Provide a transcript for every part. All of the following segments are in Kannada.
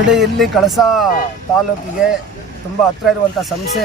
ಆಲ್ರೆಡಿ ಇಲ್ಲಿ ಕಳಸಾ ತಾಲೂಕಿಗೆ ತುಂಬ ಹತ್ತಿರ ಇರುವಂಥ ಸಂಸ್ಥೆ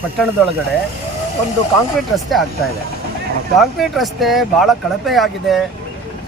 ಪಟ್ಟಣದೊಳಗಡೆ ಒಂದು ಕಾಂಕ್ರೀಟ್ ರಸ್ತೆ ಆಗ್ತಾಯಿದೆ. ಕಾಂಕ್ರೀಟ್ ರಸ್ತೆ ಭಾಳ ಕಳಪೆಯಾಗಿದೆ,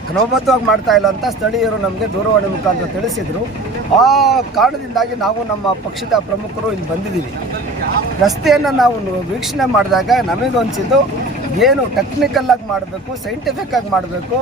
ಕ್ರಮಬದ್ಧವಾಗಿ ಮಾಡ್ತಾ ಇಲ್ಲ ಅಂತ ಸ್ಥಳೀಯರು ನಮಗೆ ದೂರವಾಣಿ ಮುಖಾಂತರ ತಿಳಿಸಿದರು. ಆ ಕಾರಣದಿಂದಾಗಿ ನಾವು ನಮ್ಮ ಪಕ್ಷದ ಪ್ರಮುಖರು ಇಲ್ಲಿ ಬಂದಿದ್ದೀವಿ. ರಸ್ತೆಯನ್ನು ನಾವು ವೀಕ್ಷಣೆ ಮಾಡಿದಾಗ ನಮಗನ್ಸಿದ್ದು ಏನು ಟೆಕ್ನಿಕಲ್ಲಾಗಿ ಮಾಡಬೇಕು, ಸೈಂಟಿಫಿಕ್ಕಾಗಿ ಮಾಡಬೇಕು,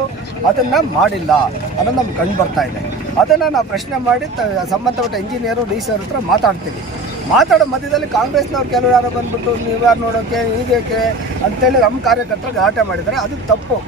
ಅದನ್ನು ಮಾಡಿಲ್ಲ ಅನ್ನೋದು ನಮ್ಗೆ ಕಂಡು ಬರ್ತಾ ಇದೆ. ಅದನ್ನು ನಾವು ಪ್ರಶ್ನೆ ಮಾಡಿ ಸಂಬಂಧಪಟ್ಟ ಇಂಜಿನಿಯರು ಡಿ ಸಿ ಅವ್ರ ಹತ್ರ ಮಾತಾಡ್ತೀವಿ. ಮಾತಾಡೋ ಮಧ್ಯದಲ್ಲಿ ಕಾಂಗ್ರೆಸ್ನವ್ರು ಕೆಲವರು ಯಾರೋ ಬಂದ್ಬಿಟ್ಟು ನೀವ್ಯಾರು ನೋಡೋಕ್ಕೆ ಹೀಗೇಕೆ ಅಂತೇಳಿ ನಮ್ಮ ಕಾರ್ಯಕರ್ತರು ಗಲಾಟೆ ಮಾಡಿದ್ದಾರೆ. ಅದು ತಪ್ಪು.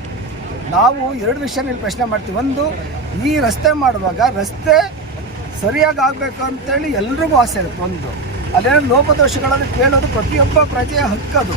ನಾವು ಎರಡು ವಿಷಯನ ಇಲ್ಲಿ ಪ್ರಶ್ನೆ ಮಾಡ್ತೀವಿ. ಒಂದು, ಈ ರಸ್ತೆ ಮಾಡುವಾಗ ರಸ್ತೆ ಸರಿಯಾಗಿ ಆಗಬೇಕು ಅಂತೇಳಿ ಎಲ್ರಿಗೂ ಆಸೆ ಇರುತ್ತೆ. ಒಂದು, ಅಲ್ಲೇನೋ ಲೋಪದೋಷಗಳನ್ನು ಕೇಳೋದು ಪ್ರತಿಯೊಬ್ಬ ಪ್ರಜೆಯ ಹಕ್ಕದು.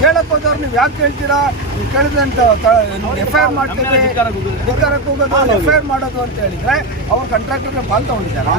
ಕೇಳಕ್ಕೆ ಹೋದವ್ರು ನೀವು ಯಾಕೆ ಕೇಳ್ತೀರಾ, ನೀವು ಕೇಳಿದ್ರೆ ಅಂತ FIR ಮಾಡ್ತೀವಿ, ಧಿಕ್ಕಾರಕ್ಕೆ ಹೋಗೋದು, FIR ಮಾಡೋದು ಅಂತ ಹೇಳಿದರೆ ಅವ್ರು ಕಾಂಟ್ರಾಕ್ಟರ್ಗೆ ಪಾಲ್ ತೊಗೊಂಡಿದ್ದಾರೆ.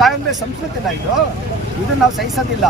ಕಾಂಗ್ರೆಸ್ ಸಂಸ್ಕೃತಿನ ಇದು ನಾವು ಸಹಿಸೋದಿಲ್ಲ.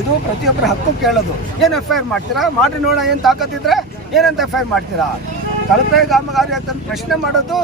ಇದು ಪ್ರತಿಯೊಬ್ಬರ ಹಕ್ಕು ಕೇಳೋದು. ಏನು FIR ಮಾಡ್ತೀರಾ, ಮಾಡಿ ನೋಡೋಣ, ಏನು ತಾಕತ್ತಿದ್ರೆ ಏನಂತ FIR ಮಾಡ್ತೀರಾ? ಕಳಪೆ ಕಾಮಗಾರಿ ಅಂತ ಪ್ರಶ್ನೆ ಮಾಡೋದು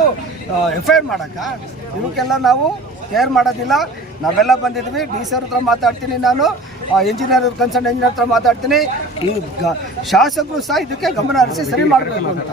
FIR ಮಾಡೋಕ್ಕ? ಇವಕ್ಕೆಲ್ಲ ನಾವು ಕೇರ್ ಮಾಡೋದಿಲ್ಲ. ನಾವೆಲ್ಲ ಬಂದಿದ್ವಿ. ಡಿ ಸಿ ಅವ್ರ ಹತ್ರ ಮಾತಾಡ್ತೀನಿ, ನಾನು ಇಂಜಿನಿಯರ್ ಕನ್ಸರ್ನ್ ಇಂಜಿನಿಯರ್ ಹತ್ರ ಮಾತಾಡ್ತೀನಿ. ಈ ಶಾಸಕರು ಸಹ ಇದಕ್ಕೆ ಗಮನ ಹರಿಸಿ ಸರಿ ಮಾಡಬೇಕು ಅಂತ.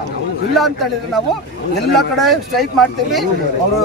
ಇಲ್ಲ ಅಂತ ಹೇಳಿದ್ರೆ ನಾವು ಎಲ್ಲ ಕಡೆ ಸ್ಟ್ರೈಕ್ ಮಾಡ್ತೀವಿ, ಅವರು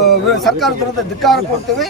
ಸರ್ಕಾರದ ವಿರುದ್ಧ ಧಿಕ್ಕಾರ ಕೊಡ್ತೀವಿ,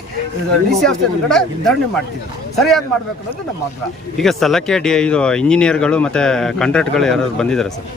ಡಿ ಸಿ ಆಫೀಸ್ ಕಡೆ ಧರಣಿ ಮಾಡ್ತೀವಿ. ಸರಿಯಾಗಿ ಮಾಡಬೇಕು ಅನ್ನೋದು ನಮ್ಮ ಆಗ್ರಹ. ಈಗ ಸ್ಥಳಕ್ಕೆ ಇದು ಇಂಜಿನಿಯರ್ಗಳು ಮತ್ತು ಕಾಂಟ್ರಾಕ್ಟ್ಗಳು ಯಾರು ಬಂದಿದ್ದಾರೆ ಸರ್?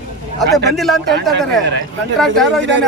ಅದೇ ಬಂದಿಲ್ಲ ಅಂತ ಹೇಳ್ತಾ ಇದ್ದಾರೆ. ಕಾಂಟ್ರಾಕ್ಟ್ ಯಾರೋ ಇದ್ದಾನೆ,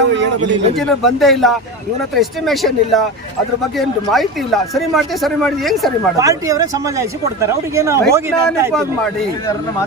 ಇಂಜಿನಿಯರ್ ಬಂದೇ ಇಲ್ಲ, ಇವನ ಹತ್ರ ಎಸ್ಟಿಮೇಷನ್ ಇಲ್ಲ, ಅದ್ರ ಬಗ್ಗೆ ಏನು ಮಾಹಿತಿ ಇಲ್ಲ. ಸರಿ ಮಾಡ್ತೀವಿ, ಸರಿ ಮಾಡಿ ಹೆಂಗ್ ಸರಿ ಮಾಡಿ ಪಾರ್ಟಿಯವರೇ ಸಮಜಾಯಿಸಿ ಕೊಡ್ತಾರೆ. ಅವರಿಗೆ ವೈಜ್ಞಾನಿಕವಾಗಿ ಮಾಡಿ,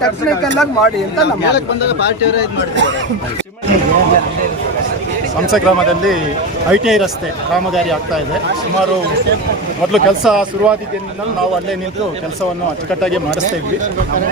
ಟೆಕ್ನಿಕಲ್ ಆಗಿ ಮಾಡಿ ಅಂತ ನಮ್ಮ ಪಾರ್ಟಿಯವರೇ ಇದು ಮಾಡ್ತಾರೆ. ಸಂಸ ಗ್ರಾಮದಲ್ಲಿ ITI ರಸ್ತೆ ಕಾಮಗಾರಿ ಆಗ್ತಾ ಇದೆ. ಸುಮಾರು ಮೊದಲು ಕೆಲಸ ಶುರುವಾದಿದ್ದರಿಂದ ನಾವು ಅಲ್ಲೇ ನಿಂತು ಕೆಲಸವನ್ನು ಅಚ್ಚುಕಟ್ಟಾಗಿ ಮಾಡಿಸ್ತಾ ಇದ್ವಿ.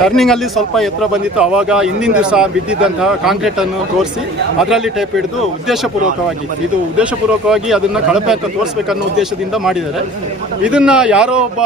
ಟರ್ನಿಂಗಲ್ಲಿ ಸ್ವಲ್ಪ ಎತ್ತರ ಬಂದಿತ್ತು. ಆವಾಗ ಹಿಂದಿನ ದಿವಸ ಬಿದ್ದಿದ್ದಂತಹ ಕಾಂಕ್ರೀಟನ್ನು ತೋರಿಸಿ ಅದರಲ್ಲಿ ಟೇಪ್ ಹಿಡಿದು ಉದ್ದೇಶಪೂರ್ವಕವಾಗಿ ಅದನ್ನು ಕಳಪೆ ಅಂತ ತೋರಿಸ್ಬೇಕನ್ನೋ ಉದ್ದೇಶದಿಂದ ಮಾಡಿದ್ದಾರೆ. ಇದನ್ನು ಯಾರೋ ಒಬ್ಬ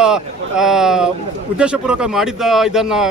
ಉದ್ದೇಶಪೂರ್ವಕ ಮಾಡಿದ್ದ ಇದನ್ನು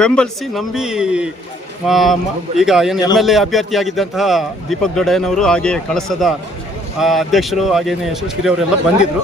ಬೆಂಬಲಿಸಿ ನಂಬಿ ಈಗ ಏನು MLA ಅಭ್ಯರ್ಥಿಯಾಗಿದ್ದಂತಹ ದೀಪಕ್ ದೊಡ್ಡಯ್ಯನವರು, ಹಾಗೆ ಕಳಸದ ಅಧ್ಯಕ್ಷರು, ಹಾಗೇನೆ ಯಶಸ್ವಿ ಅವರೆಲ್ಲ ಬಂದಿದ್ದರು.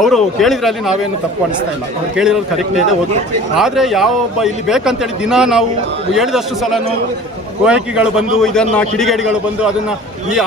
ಅವರು ಕೇಳಿದ್ರಲ್ಲಿ ನಾವೇನು ತಪ್ಪು ಅನಿಸ್ತಾ ಇಲ್ಲ. ಅವ್ರು ಕೇಳಿರೋದು ಕರೆಕ್ಟೇ ಇದೆ, ಓಕೆ. ಆದರೆ ಯಾವೊಬ್ಬ ಇಲ್ಲಿ ಬೇಕಂತೇಳಿ ದಿನ ನಾವು ಹೇಳಿದಷ್ಟು ಸಲನೂ ಕೋಯಕಿಗಳು ಬಂದು ಇದನ್ನು ಕಿಡಿಗೇಡಿಗಳು ಬಂದು ಅದನ್ನು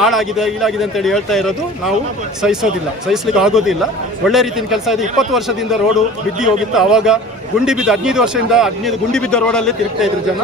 ಹಾಳಾಗಿದೆ ಅಂತೇಳಿ ಹೇಳ್ತಾ ಇರೋದು ನಾವು ಸಹಿಸ್ಲಿಕ್ಕೆ ಆಗೋದಿಲ್ಲ. ಒಳ್ಳೆ ರೀತಿಯ ಕೆಲಸ ಇದೆ. 20 ವರ್ಷದಿಂದ ರೋಡು ಬಿದ್ದು ಹೋಗಿತ್ತು. ಆವಾಗ ಗುಂಡಿ ಬಿದ್ದ 15 ವರ್ಷದಿಂದ 15 ಗುಂಡಿ ಬಿದ್ದ ರೋಡಲ್ಲಿ ತಿರುಗ್ತಾ ಇದ್ರು ಜನ.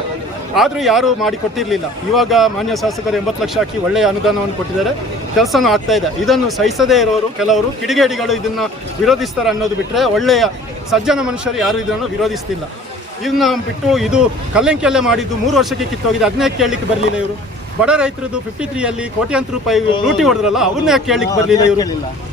ಆದರೂ ಯಾರೂ ಮಾಡಿ ಕೊಟ್ಟಿರಲಿಲ್ಲ. ಇವಾಗ ಮಾನ್ಯ ಶಾಸಕರು 80 ಲಕ್ಷ ಹಾಕಿ ಒಳ್ಳೆಯ ಅನುದಾನವನ್ನು ಕೊಟ್ಟಿದ್ದಾರೆ, ಕೆಲಸನೂ ಆಗ್ತಾ ಇದೆ. ಇದನ್ನು ಸಹಿಸದೇ ಇರೋರು ಕೆಲವರು ಕಿಡಿಗೇಡಿಗಳು ಇದನ್ನು ವಿರೋಧಿಸ್ತಾರೆ ಅನ್ನೋದು ಬಿಟ್ಟರೆ ಒಳ್ಳೆಯ ಸಜ್ಜನ ಮನುಷ್ಯರು ಯಾರು ಇದನ್ನು ವಿರೋಧಿಸ್ತಿಲ್ಲ. ಇದನ್ನ ಬಿಟ್ಟು ಇದು ಕಲ್ಲಂಕೆಲ್ಲೇ ಮಾಡಿದ್ದು 3 ವರ್ಷಕ್ಕೆ ಕಿತ್ತೋಗಿದೆ. ಅದನ್ನೇ ಕೇಳಲಿಕ್ಕೆ ಬರಲಿಲ್ಲ ಇವರು. ಬಡ ರೈತರದ್ದು 53ಯಲ್ಲಿ ಕೋಟ್ಯಾಂತರ ರೂಪಾಯಿ ಲೂಟಿ ಹೊಡೆದ್ರಲ್ಲ, ಅವ್ರನ್ನೇ ಕೇಳಲಿಕ್ಕೆ ಬರಲಿಲ್ಲ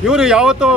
ಇವರು. ಯಾವತ್ತೋ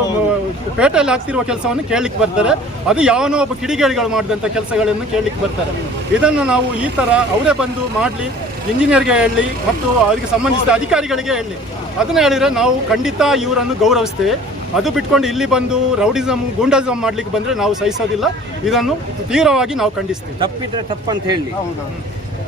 ಪೇಟೆಯಲ್ಲಿ ಆಗ್ತಿರುವ ಕೆಲಸವನ್ನು ಕೇಳಲಿಕ್ಕೆ ಬರ್ತಾರೆ. ಅದು ಯಾವನೋ ಒಬ್ಬ ಕಿಡಿಗೇಡಿಗಳು ಮಾಡಿದಂಥ ಕೆಲಸಗಳನ್ನು ಕೇಳಲಿಕ್ಕೆ ಬರ್ತಾರೆ. ಇದನ್ನು ನಾವು ಈ ಥರ ಅವರೇ ಬಂದು ಮಾಡಲಿ, ಇಂಜಿನಿಯರ್ಗೆ ಹೇಳಲಿ ಮತ್ತು ಅವರಿಗೆ ಸಂಬಂಧಿಸಿದ ಅಧಿಕಾರಿಗಳಿಗೆ ಹೇಳಲಿ. ಅದನ್ನು ಹೇಳಿದರೆ ನಾವು ಖಂಡಿತ ಇವರನ್ನು ಗೌರವಿಸ್ತೇವೆ. ಅದು ಬಿಟ್ಕೊಂಡು ಇಲ್ಲಿ ಬಂದು ರೌಡಿಸಮ್ ಗೂಂಡಾಯಿಸಮ್ ಮಾಡ್ಲಿಕ್ಕೆ ಬಂದರೆ ನಾವು ಸಹಿಸೋದಿಲ್ಲ. ಇದನ್ನು ತೀವ್ರವಾಗಿ ನಾವು ಖಂಡಿಸ್ತೀವಿ. ತಪ್ಪಿದ್ರೆ ತಪ್ಪಂತ ಹೇಳಿ,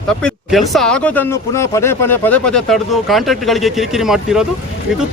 ತಪ್ಪಿದ ಕೆಲಸ ಆಗೋದನ್ನು ಪುನಃ ಪದೇ ತಡೆದು ಕಾಂಟ್ರಾಕ್ಟ್ಗಳಿಗೆ ಕಿರಿಕಿರಿ ಮಾಡ್ತಿರೋದು ಇದು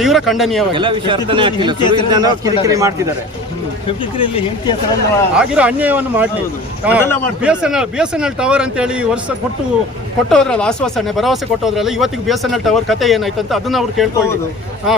ತೀವ್ರ ಖಂಡನೀಯವಾಗಿ. ಕಿರಿಕಿರಿ ಮಾಡ್ತಿದ್ದಾರೆ. ಆಗಿರೋ ಅನ್ಯಾಯವನ್ನು ಮಾಡಲಿ. BSNL ಟವರ್ ಅಂತೇಳಿ ವರ್ಷ ಕೊಟ್ಟೋದ್ರಲ್ಲ, ಆಶ್ವಾಸನೆ ಭರವಸೆ ಕೊಟ್ಟೋದ್ರಲ್ಲ, ಇವತ್ತಿಗೆ BSNL ಟವರ್ ಕತೆ ಏನಾಯ್ತು ಅಂತ ಅದನ್ನು ಅವ್ರು ಕೇಳ್ಕೊಳ್ಳಿ.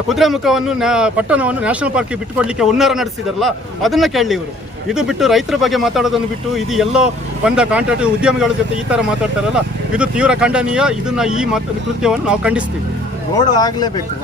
ಕುದುರೆಮುಖವನ್ನು ಪಟ್ಟಣವನ್ನು ನ್ಯಾಷನಲ್ ಪಾರ್ಕ್ಗೆ ಬಿಟ್ಟುಕೊಡ್ಲಿಕ್ಕೆ ಹುನ್ನಾರ ನಡೆಸಿದಾರಲ್ಲ, ಅದನ್ನು ಕೇಳಲಿ ಇವರು. ಇದು ಬಿಟ್ಟು ರೈತರ ಬಗ್ಗೆ ಮಾತಾಡೋದನ್ನು ಬಿಟ್ಟು ಇದು ಎಲ್ಲೋ ಬಂದ ಕಾಂಟ್ರಾಕ್ಟ್ ಉದ್ಯಮಿಗಳ ಜೊತೆ ಈ ಥರ ಮಾತಾಡ್ತಾರಲ್ಲ, ಇದು ತೀವ್ರ ಖಂಡನೀಯ. ಇದನ್ನು ಈ ಕೃತ್ಯವನ್ನು ನಾವು ಖಂಡಿಸ್ತೀವಿ. ರೋಡ್ ಆಗಲೇಬೇಕು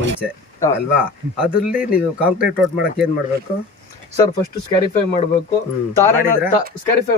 ಮುಂಚೆ ಅಲ್ವಾ? ಅದ್ರಲ್ಲಿ ನೀವು ಕಾಂಕ್ರೀಟ್ ರೋಡ್ ಮಾಡಕ್ಕೆ ಏನ್ ಮಾಡಬೇಕು ಸರ್? ಫಸ್ಟ್ ಸ್ಕ್ಯಾರಿಫೈ ಮಾಡಬೇಕು. ಸ್ಕ್ಯಾರಿಫೈ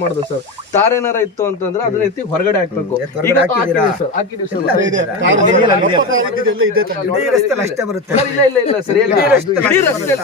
ಮಾಡೋದು ಸರ್. ತಾರೇನಾರ ಇತ್ತು ಅಂತಂದ್ರೆ ಅದನ್ನ ಎತ್ತಿ ಹೊರಗಡೆ ಹಾಕ್ಬೇಕು. ಹಾಕಿದೀವಿ ಸರ್. ಅಷ್ಟೇ ಬರುತ್ತೆ. ಇಲ್ಲ ಸರ್, ಇಡೀ ರಸ್ತೆ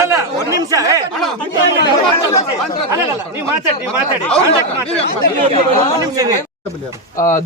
ಅಲ್ಲ ಒಂದ್ ನಿಮಿಷ ನೀವು ಮಾತಾಡಿ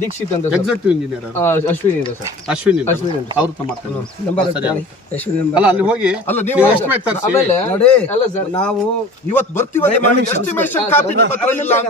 ದೀಕ್ಷಿತ್ ಅಂತ ಎಕ್ಸಿಕ್ಯೂಟಿವ್ ಇಂಜಿನಿಯರ್ ಅಶ್ವಿನಿ ಇದೆ ಸರ್. ಅಶ್ವಿನಿ ಅವ್ರ ಹತ್ರ ಅಲ್ಲ ಅಲ್ಲಿ ಹೋಗಿ ಅಲ್ಲ ನೀವು ಎಸ್ಟಿಮೇಟ್ ತರಿಸಿ ಆಮೇಲೆ ನೋಡಿ ಅಲ್ಲ ಸರ್, ನಾವು ಇವತ್ತು ಬರ್ತೀವಿ ಮಾಡಿ ಎಸ್ಟಿಮೇಷನ್ ಕಾಪಿ ನಿಮ್ಮ ಹತ್ರ ಇಲ್ಲ ಅಂತ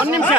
ಒಂದ್ ನಿಮಿಷ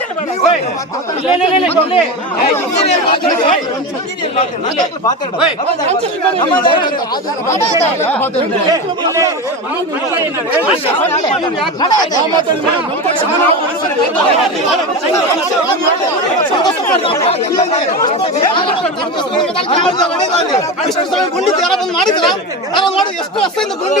ಎಷ್ಟು ವರ್ಷದಿಂದ ಗುಂಡಿ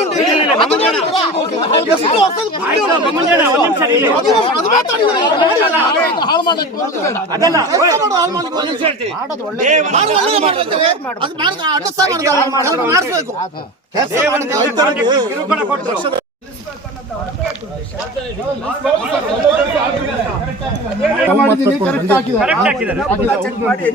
ಎಷ್ಟು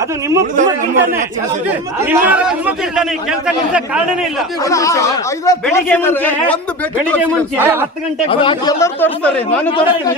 ಅದು ನಿಮ್ಮ ಕುಟುಂಬಕ್ಕಿಂತಾನೆ ಕೆಲಸ ನಿಲ್ಸ ಕಾರಣನೇ ಇಲ್ಲ. ಬೆಳಿಗ್ಗೆ ಮುಂಚೆ 10 ಗಂಟೆಗೆ ಎಲ್ಲರೂ ತೋರಿಸ್ತಾರೆ, ನಾನು ತೋರಿಸ್ತೀನಿ.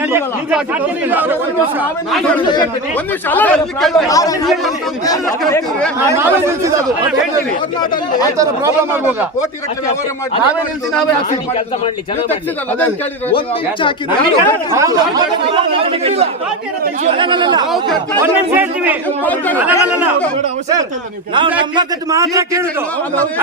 ನಾವು ನಮ್ಮ ಮಾತ್ರ ಕೇಳುದು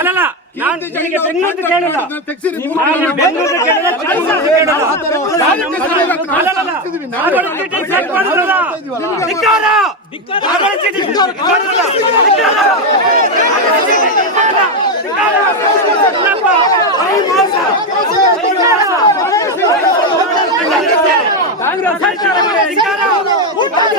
ಅಲ್ಲಲ್ಲ. ನಾನು ನಿಮಗೆ ಬೆಂಗಳೂರು ಕೇಳಿಲ್ಲ, ಬೆಂಗಳೂರು ಕೇಳಿಲ್ಲ,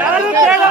ಯಾರು ಕೇಳಲಿಲ್ಲ.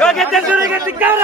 ಯೋಗೇಂದ್ರರಿಗೆ ಧಿಕ್ಕಾರ,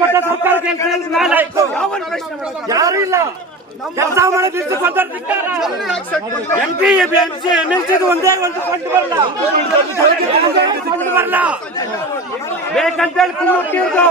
ಕೊಟ್ಟ ಸರ್ಕಾರ ಕೆಲಸ ಯಾರು ಇಲ್ಲ. ಕೆಲಸ ಮಾಡೋದು MP MLC ಒಂದೇ ಒಂದು ಫಂಡ್ ಬರಲ್ಲ, ಬೇಕಂತೇಳಿ ಕುಳ್ಳಿಟ್ಟಿರ್ದು.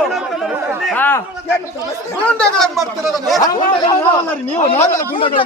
ನೀವು ಗುಂಡಗಳ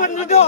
ಬಂದಿದ್ದು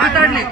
ಮಾತಾಡ್ಲಿ.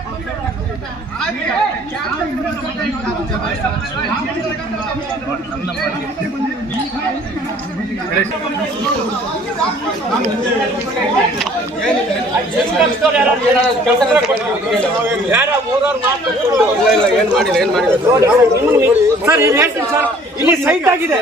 ಸರ್ ಇಲ್ಲಿ ಹೇಳ್ತೀನಿ ಸರ್, ಇಲ್ಲಿ ಸೈಟ್ ಆಗಿದೆ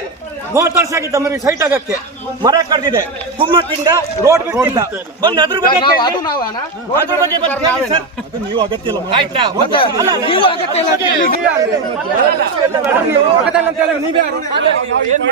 30 ವರ್ಷ ಆಗಿದ್ದ ಮರಿ ಸೈಟ್ ಆಗಕ್ಕೆ ಮರ ಕಡ್ದಿದೆ, ಕುಮ್ಮಕ್ಕಿಂದ ರೋಡ್ ಬಿಟ್ಟಿಲ್ಲ. ಬಂದು ಅದ್ರ ಬಗ್ಗೆ ಸರ್ ನೀವು ಅಗತ್ಯ ಇಲ್ಲ. ಆಯ್ತಾ? ಅಲ್ಲ ನೀವು ಅಗತ್ಯ ಇಲ್ಲ ಅಂತ ಹೇಳಿ ನೀವೇ ಏನ್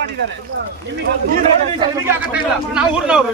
ಮಾಡಿದ್ದಾರೆ? ನಿಮಗೆ ಅಗತ್ಯ ಇಲ್ಲ, ನಾವು ಊರಿನವರು,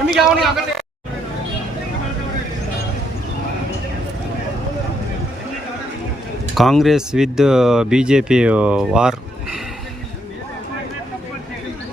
ನಿಮಗೆ ಅವನಿಗೆ ಅಗತ್ಯ. Congress with BJP war.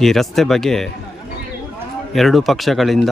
ಈ ರಸ್ತೆ ಬಗ್ಗೆ ಎರಡೂ ಪಕ್ಷಗಳಿಂದ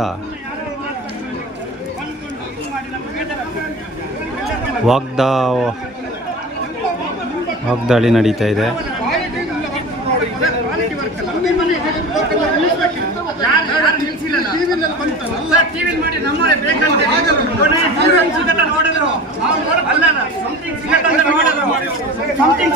ವಾಗ್ದಾಳಿ ನಡೀತಾ ಇದೆ. ಟಿವಿ ಮಾಡಿ ನಮ್ಮವರೇ ಬೇಕಂತ ನೋಡಿದ್ರು ಸಮಥಿಂಗ್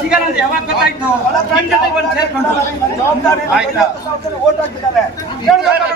ಸಿಗಲ್ಲ ಅಂತ ಯಾವಾಗ ಗೊತ್ತಾಯ್ತು ಬಂದು ಸೇರ್ಕೊಂಡು ಆಯ್ತಾ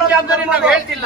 ಜವಾಬ್ದಾರಿ ನಾವು ಹೇಳ್ತಿಲ್ಲ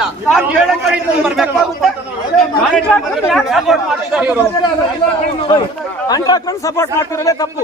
ಕಾಂಟ್ರಾಕ್ಟರ್ ಸಪೋರ್ಟ್ ಮಾಡ್ತಿರೋದೇ ತಪ್ಪು.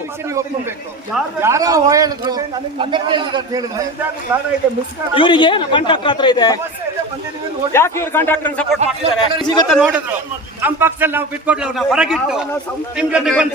ಇವರಿಗೆ ಏನು ಕಾಂಟ್ರಾಕ್ಟರ್ ಹತ್ರ ಇದೆ, ಯಾಕೆ ಇವ್ರು ಕಾಂಟ್ರಾಕ್ಟರ್ ಸಪೋರ್ಟ್ ಮಾಡ್ತಿದ್ದಾರೆ ಸಿಗತ್ತೆ ನೋಡಿದ್ರು. ನಮ್ಮ ಪಕ್ಷದಲ್ಲಿ ನಾವು ಬಿಟ್ಕೊಡ್ಲಿ ಅವ್ರನ್ನ ಹೊರಗಿಟ್ಟು ನಿಮ್ ಜೊತೆ ಬಂದು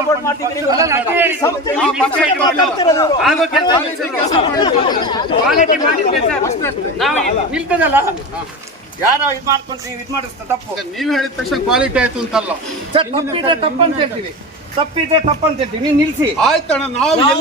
ಸಪೋರ್ಟ್ ಮಾಡ್ತಿದ್ದೀವಿ ಆಗೋ ಕೆಲಸ ಕ್ವಾಲಿಟಿ ಮಾಡಿದ್ವಿ ಸರ್. ನಾವು ನಿಲ್ತದಲ್ಲ ಯಾರೋ ಇದು ಮಾಡ್ಕೊಂತೀವಿ, ಇದು ಮಾಡಿಸ್ತಾ ತಪ್ಪು. ನೀವು ಹೇಳಿದ ತಕ್ಷಣ ಕ್ವಾಲಿಟಿ ಆಯ್ತು ಅಂತಲ್ಲ ಸರ್, ತಪ್ಪಿದ್ರೆ ತಪ್ಪಂತ ಹೇಳ್ತೀವಿ, ತಪ್ಪಿದ್ರೆ ತಪ್ಪಂತ ಹೇಳ್ತೀವಿ. ನೀವು ನಿಲ್ಸಿ ಆಯ್ತಣ್ಣ. ನಾವು ನಾವು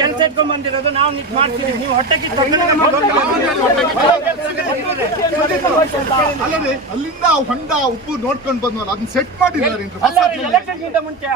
ಕೆಲಸ ಇಟ್ಕೊಂಡ್ ಬಂದಿರೋದು, ನಾವು ನಿಂತು ಮಾಡ್ತೀವಿ. ನೀವು ಹೊಟ್ಟೆಗೆ ಅಲ್ಲಿಂದ ಹೊಂಡ ಉಪ್ಪು ನೋಡ್ಕೊಂಡು ಬಂದ್ವಲ್ಲ, ಅದನ್ನ ಸೆಟ್ ಮಾಡಿದ್ದಾರೆ. ಎಲೆಕ್ಷನ್ಗಿಂತ ಮುಂಚೆ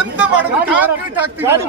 ಎಂತ ಮಾಡುದು? ಕಾಂಕ್ರೀಟ್ ಹಾಕ್ತಿದ್ದಾರೆ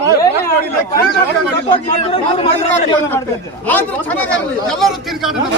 ಆದ್ರೂ ಚೆನ್ನಾಗಿರಲಿ, ಎಲ್ಲರೂ ತಿರ್ಗಾಡಿದ್ದಾರೆ.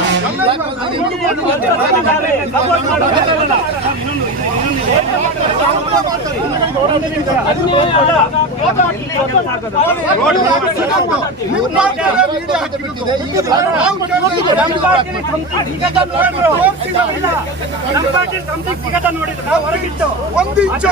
ಒಂದು ಇಂಚು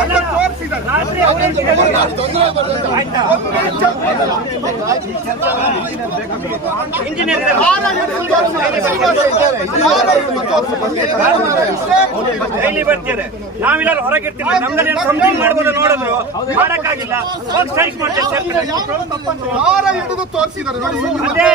ಬರ್ತೀರಿ, ನಾವೆಲ್ಲರೂ ಹೊರಗಿರ್ತೀವಿ. ನಮ್ದಲ್ಲಿ ಸಮಥಿಂಗ್ ಮಾಡ್ಬೋದು ನೋಡಿದ್ರು ಮಾಡಕ್ಕಾಗಿಲ್ಲ, ಸ್ಟ್ರೈಕ್ ಮಾಡ್ತೀವಿ. ಹಿಡಿದು ತೋರಿಸಿದ್ದಾರೆ. ಅದೇ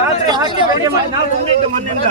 ರಾತ್ರಿ ಹಾಕಿ ಬೆಳಿಗ್ಗೆ ಮಾಡಿ ನಾವು ಸುಮ್ಮನೆ ಇದ್ದು ಮೊನ್ನೆಯಿಂದ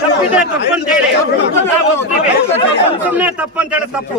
ತಪ್ಪಿದೆ ತಪ್ಪಂತೇಳಿ ಸುಮ್ಮನೆ ತಪ್ಪಂತೇಳಿ ತಪ್ಪು.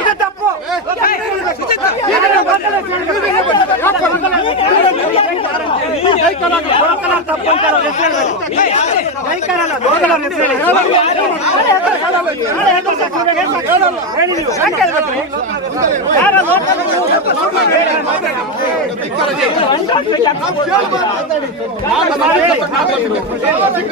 ಇದು ತಪ್ಪು.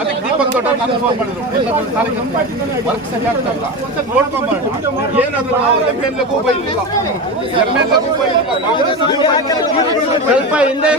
ಅದಕ್ಕೆ ದೀಪಕ್ ದೊಡ್ಡ ನಾನು ಫೋನ್ ಮಾಡಿದ್ರು, ವರ್ಕ್ ಸರಿ ಆಗ್ತಾ ಇಲ್ಲ, ನೋಡ್ಕೊಂಬರೋಣ. ಏನಾದ್ರು MLA-ಗೂ ಬೈಲಿಲ್ಲ, MLA-ಗೂ ಬೈಲಿಲ್ಲ, ಸ್ವಲ್ಪ ಹಿಂದೆ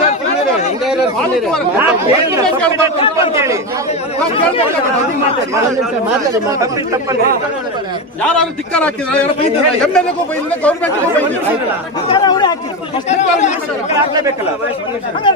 ಯಾರು ಧಿಕ್ಕಾರ ಹಾಕಿದ್ರೆ ಯಾರು ಬೈದಿಲ್ಲ, MLA-ಗೂ ಬೈಲಿಲ್ಲ, ಗೌರ್ಮೆಂಟ್ಗೂ ಬೈಲಿಲ್ಲ.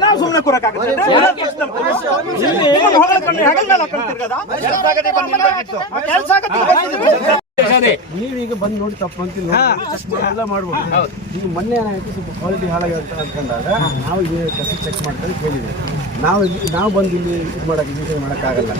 ನಾವು ಸುಮ್ಮನೆ ಕೂರಕ್ಕಾಗುತ್ತೆ? ನೀವೀಗ ಬಂದು ನೋಡಿ ತಪ್ಪು ಅಂತಿಲ್ಲ, ಎಲ್ಲ ಮಾಡ್ಬೋದು. ಈಗ ಮೊನ್ನೆ ಏನಾಯ್ತು, ಸ್ವಲ್ಪ ಕ್ವಾಲಿಟಿ ಹಾಳಾಗುತ್ತೆ ಅಂತಂದಾಗ ನಾವು ಈಗ ಕಸಿ ಚೆಕ್ ಮಾಡ್ಕೊಂಡು ಕೇಳಿದ್ವಿ. ನಾವು ಬಂದು ಇಲ್ಲಿ ಇದು ಮಾಡೋಕ್ಕಾಗಲ್ಲ.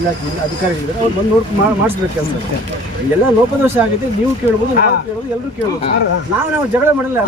ಇಲಾಖೆ ಅಧಿಕಾರಿಗಳಿದ್ದಾರೆ, ಅವ್ರು ಬಂದು ನೋಡಿ ಮಾಡಿಸ್ಬೇಕು ಕೆಲಸ. ಎಲ್ಲ ಲೋಪದೋಷ ಆಗಿದೆ, ನೀವು ಕೇಳ್ಬೋದು, ನಾವು ಕೇಳ್ಬೋದು, ಎಲ್ಲರೂ ಕೇಳ್ಬೋದು. ನಾವು ಜಗಳ ಮಾಡಿಲ್ಲ.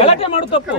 ಗಲಾಟೆ ಮಾಡೋದು ತಪ್ಪು.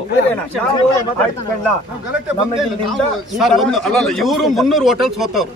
ಸರ್ ಅಲ್ಲ, ಇವರು 300 ಹೋಟೆಲ್ ಸೋತವ್ರು,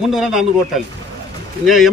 300-400 ಹೋಟೆಲ್.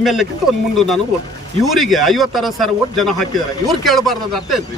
MLA-ಗಿಂತ ಒಂದು 300-400 ಹೋಟೆಲ್ ಇವರಿಗೆ 56,000 ಓಟ್ ಜನ ಹಾಕಿದ್ದಾರೆ. ಇವ್ರು ಕೇಳಬಾರ್ದು ಅಂತ ಅರ್ಥ ಏನ್ರಿ?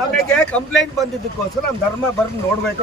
ನಮಗೆ ಕಂಪ್ಲೇಂಟ್ ಬಂದಿದ್ದಕ್ಕೋಸ್ಕರ ನಮ್ಮ ಧರ್ಮ ಬರ್ದು ನೋಡ್ಬೇಕು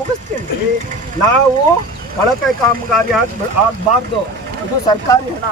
ಮುಗಿಸ್ತೀನಿ. ನಾವು ಕಳಪೆ ಕಾಮಗಾರಿ ಆಗ್ಬಾರ್ದು. ಇದು ಸರ್ಕಾರಿ ಹಣ,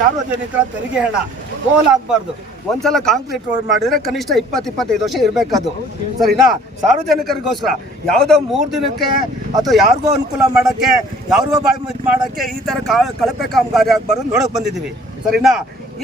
ಸಾರ್ವಜನಿಕರ ತೆರಿಗೆ ಹಣ ಪೋಲ್ ಆಗ್ಬಾರ್ದು. ಒಂದ್ಸಲ ಕಾಂಕ್ರೀಟ್ ರೋಡ್ ಮಾಡಿದ್ರೆ ಕನಿಷ್ಠ 20-25 ವರ್ಷ ಇರಬೇಕದು, ಸರಿನಾ? ಸಾರ್ವಜನಿಕರಿಗೋಸ್ಕರ ಯಾವುದೋ 3 ದಿನಕ್ಕೆ ಅಥವಾ ಯಾರಿಗೋ ಅನುಕೂಲ ಮಾಡೋಕ್ಕೆ, ಯಾರಿಗೋ ಬಾಯಿ ಮುಚ್ಚಿ ಮಾಡೋಕ್ಕೆ ಈ ಥರ ಕಳಪೆ ಕಾಮಗಾರಿ ಆಗ್ಬಾರ್ದು ನೋಡೋಕೆ ಬಂದಿದ್ದೀವಿ, ಸರಿನಾ?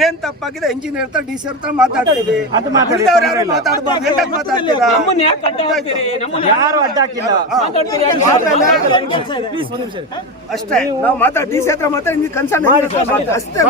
ಏನ್ ತಪ್ಪಾಗಿದೆ? ಇಂಜಿನಿಯರ್ ಹತ್ರ DC ಹತ್ರ ಮಾತಾಡ್ತೀವಿ, ಅಷ್ಟೇ. ನಾವು DC ಹತ್ರ ಮಾತಾಡಿ ಕನ್ಸರ್ನ್ ಅಷ್ಟೇ.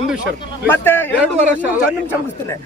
ಒಂದು ವಿಷಯ ಮತ್ತೆ 2 ವರ್ಷ ಮುಗಿಸ್ತೀನಿ.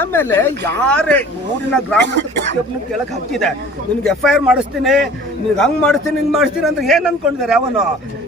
ಆಮೇಲೆ ಯಾರೇ ಊರಿನ ಗ್ರಾಮದ ಪ್ರತಿಯೊಬ್ಬನ ಕೇಳಕ್ ಹಕ್ಕಿದೆ. ನಿನ್ಗೆ FIR ಮಾಡಿಸ್ತೀನಿ, ನಿನ್ಗೆ ಹಂಗ್ ಮಾಡಿಸ್ತೀನಿ, ಹಿಂಗ್ ಮಾಡಿಸ್ತೀನಿ ಅಂತ ಏನ್ ಅನ್ಕೊಂಡಿದ್ದಾರೆ ಅವನು?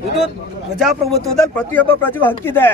ಇದು ಪ್ರಜಾಪ್ರಭುತ್ವದಲ್ಲಿ ಪ್ರತಿಯೊಬ್ಬ ಪ್ರಜೆಗೂ ಹಕ್ಕಿದೆ.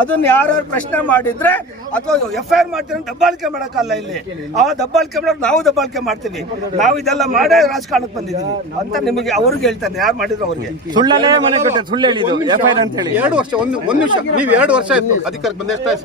ಅದನ್ನ ಯಾರ್ಯಾರು ಪ್ರಶ್ನೆ ಮಾಡಿದ್ರೆ ಅಥವಾ FIR ಮಾಡ್ತೀನಿ ದಬ್ಬಾಳಿಕೆ ಮಾಡಕ್ಕಲ್ಲ. ಇಲ್ಲಿ ಆ ದಬ್ಬಾಳಿಕೆ ಮಾಡೋರು ನಾವು ದಬ್ಬಾಳಿಕೆ ಮಾಡ್ತೀವಿ. ನಾವು ಇದೆಲ್ಲ ಮಾಡೇ ರಾಜಕಾರಣಕ್ಕೆ ಬಂದಿದ್ದೀವಿ ಅಂತ ನಿಮಗೆ ಅವ್ರಿಗೆ ಹೇಳ್ತಾನೆ. ಯಾರು ಮಾಡಿದ್ರು ಅವ್ರಿಗೆ ಸುಳ್ಳಲ್ಲೇ ಮನೆ ಕಟ್ಟೆ ಸುಳ್ಳು ಹೇಳಿದ್ದು FIR ಅಂತ ಹೇಳಿ. 2 ವರ್ಷ ಒಂದು ನಿಮಿಷ, ನೀವು 2 ವರ್ಷ ಆಯ್ತು ಅಧಿಕಾರಕ್ಕೆ ಬಂದ. ಎಷ್ಟಾಯ್ತು?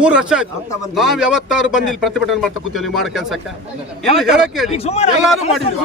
3 ವರ್ಷ ಆಯ್ತು. ನಾವ್ ಯಾವತ್ತಾರು ಬಂದಿಲ್ಲಿ ಪ್ರತಿಭಟನೆ ಮಾಡ್ತಾ ಕೂತೀವಿ ನೀವು ಮಾಡೋ ಕೆಲಸಕ್ಕೆ. ಎಲ್ಲಾರು ಮಾಡಿದ್ವಿ.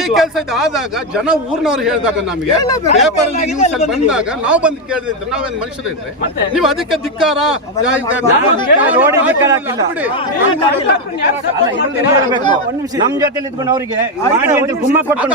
ಈ ಕೆಲಸ ಆದಾಗ ಜನ ಊರಿನವ್ರು ಹೇಳಿದಾಗ ನಮಗೆ ಪೇಪರ್ ಅಲ್ಲಿ ನ್ಯೂಸ್ ಅಲ್ಲಿ ಬಂದಾಗ ನಾವು ಬಂದು ಕೇಳಿದ್ರೆ ನಾವೇನ್ ಮನುಷ್ಯರಿದ್ರೆ ನೀವು ಅದಕ್ಕೆ ಧಿಕ್ಕಾರ ನಮ್ ಜೊತೆ ಇದ್ಕೊಂಡು ಅವರಿಗೆ ಗುಮ್ಮ ಕೊಟ್ಟು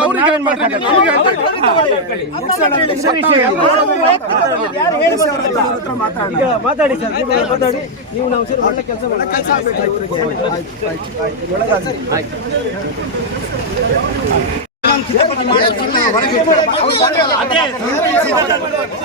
ಮಾತಾಡಿ ಸರ್, ಮಾತಾಡಿ. ನೀವು ನಾವು ಸೇರಿ ಒಳ್ಳೆ ಕೆಲಸ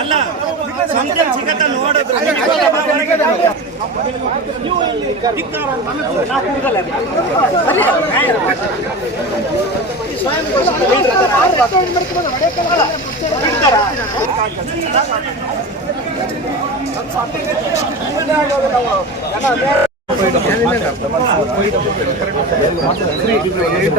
ಅಲ್ಲ ಸಿಗತ್ತ ನೋಡಿದ್ರು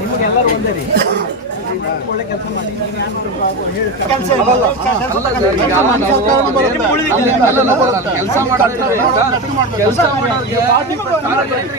ನಿಮಗೆಲ್ಲರೂ ಒಂದೇ ರೀ. ಒಳ್ಳೆ ಕೆಲಸ ಮಾಡಿ. ಕೆಲಸ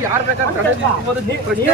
ಯಾರು ಬೇಕಾದ್ರೆ ಪ್ರಶ್ನೆ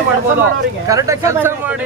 ಮಾಡ್ಬೋದು. ಕರೆಕ್ಟಾಗಿ ಕೆಲಸ ಮಾಡಿ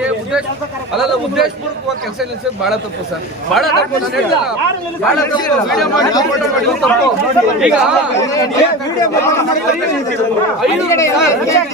ಉದ್ದೇಶಪೂರ್ವಕವಾಗಿ ಕೆಲಸ ನಿಲ್ಸೋದು ಬಹಳ ತಪ್ಪು ಸರ್, ಬಹಳ ತಪ್ಪು. ಬಹಳ ತಪ್ಪು. ವಿಡಿಯೋ ಮಾಡಿ ತಪ್ಪು. ಈಗ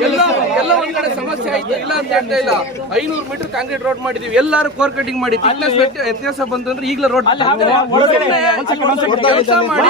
ಎಲ್ಲ ಒಂದ್ ಕಡೆ ಸಮಸ್ಯೆ ಆಯ್ತು, ಇಲ್ಲ ಅಂತ ಹೇಳ್ತಾ ಇಲ್ಲ. 500 ಮೀಟರ್ ಕಾಂಕ್ರೀಟ್ ರೋಡ್ ಮಾಡಿದೀವಿ, ಎಲ್ಲರೂ ಕೋರ್ ಕಟಿಂಗ್ ಮಾಡಿ ವ್ಯತ್ಯಾಸ ಬಂತು ಅಂದ್ರೆ ಈಗಲೇ ರೋಡ್ ಕೆಲಸ ಮಾಡಿ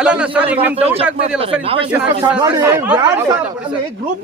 ಅಲ್ಲ ಸರ್. ಈಗ ನಿಮ್ ಡೌಟ್ ಆಗ್ತಿದೆಯಲ್ಲ ಸರ್,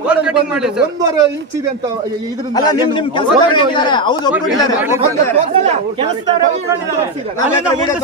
ಕೋರ್ ಕಟಿಂಗ್ ಮಾಡಿ ಸರ್. 1.5 ಇಂಚ್ ಇದೆ ಅಂತ ಇದರಿಂದ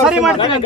ಸರಿ ಮಾಡ್ತೀವಿ.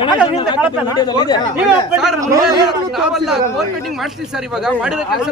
ಕೋರ್ ಕಟಿಂಗ್ ಮಾಡ್ತೀವಿ ಸರ್. ಇವಾಗ ಮಾಡಿರೋ ಕೆಲಸ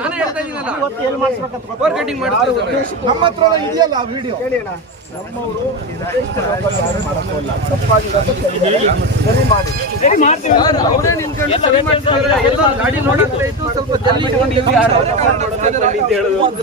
ನಾನೇ ಹೇಳ್ತಾ ಇದೀನಲ್ಲ, ಕೋರ್ ಕಟಿಂಗ್ ಮಾಡ್ತೀವಿ ಸರ್. ನಮ್ಮ ಹತ್ರ ಇದೆಯಲ್ಲ ವಿಡಿಯೋ ಕೇಳಿಣ. ನಮ್ಮವರು ಸರಿ ಮಾಡಿ ಅವರೇ ನಿನ್ಕೊಂಡು ಸರಿ ಮಾಡ್ತಿದ್ದಾರೆ. ಎಲ್ಲ ಗಾಡಿ ನೋಡಕ್ತಾ ಇತ್ತು, ಸ್ವಲ್ಪ ಜಲ್ದಿ ಗ್ರಾಮದವರ ನಿನ್ಕೊಂಡು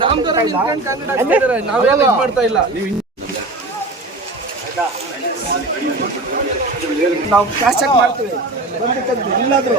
ಕಾಂಗ್ರೆಸ್ ಹಾಕ್ತಿದ್ದಾರೆ. ನಾವೆಲ್ಲ ಇದು ಮಾಡ್ತಾ ಇಲ್ಲ. ನಾವು ಕ್ರಾಸ್ ಚೆಕ್ ಮಾಡ್ತೀವಿ. ಎಲ್ಲಾದ್ರೂ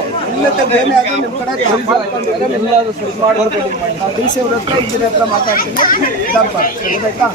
ಏನೇ ಆದ್ರೂ ನಿಮ್ಮ ಕಡೆ ಎಲ್ಲಾದ್ರೂ ನಾವು DC ಅವ್ರ ಹತ್ರ ಇಂಜಿನಿಯರ್ ಹತ್ರ ಮಾತಾಡ್ತೀನಿ. ಗೊತ್ತಾಯ್ತಾ?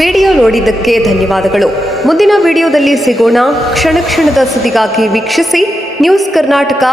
ವಿಡಿಯೋ ನೋಡಿದ್ದಕ್ಕೆ ಧನ್ಯವಾದಗಳು. ಮುಂದಿನ ವಿಡಿಯೋದಲ್ಲಿ ಸಿಗೋಣ. ಕ್ಷಣ ಕ್ಷಣದ ಸುದ್ದಿಗಾಗಿ ವೀಕ್ಷಿಸಿ ನ್ಯೂಸ್ ಕರ್ನಾಟಕ,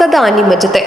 ಸದಾ ನಿಮ್ಮ ಜೊತೆ.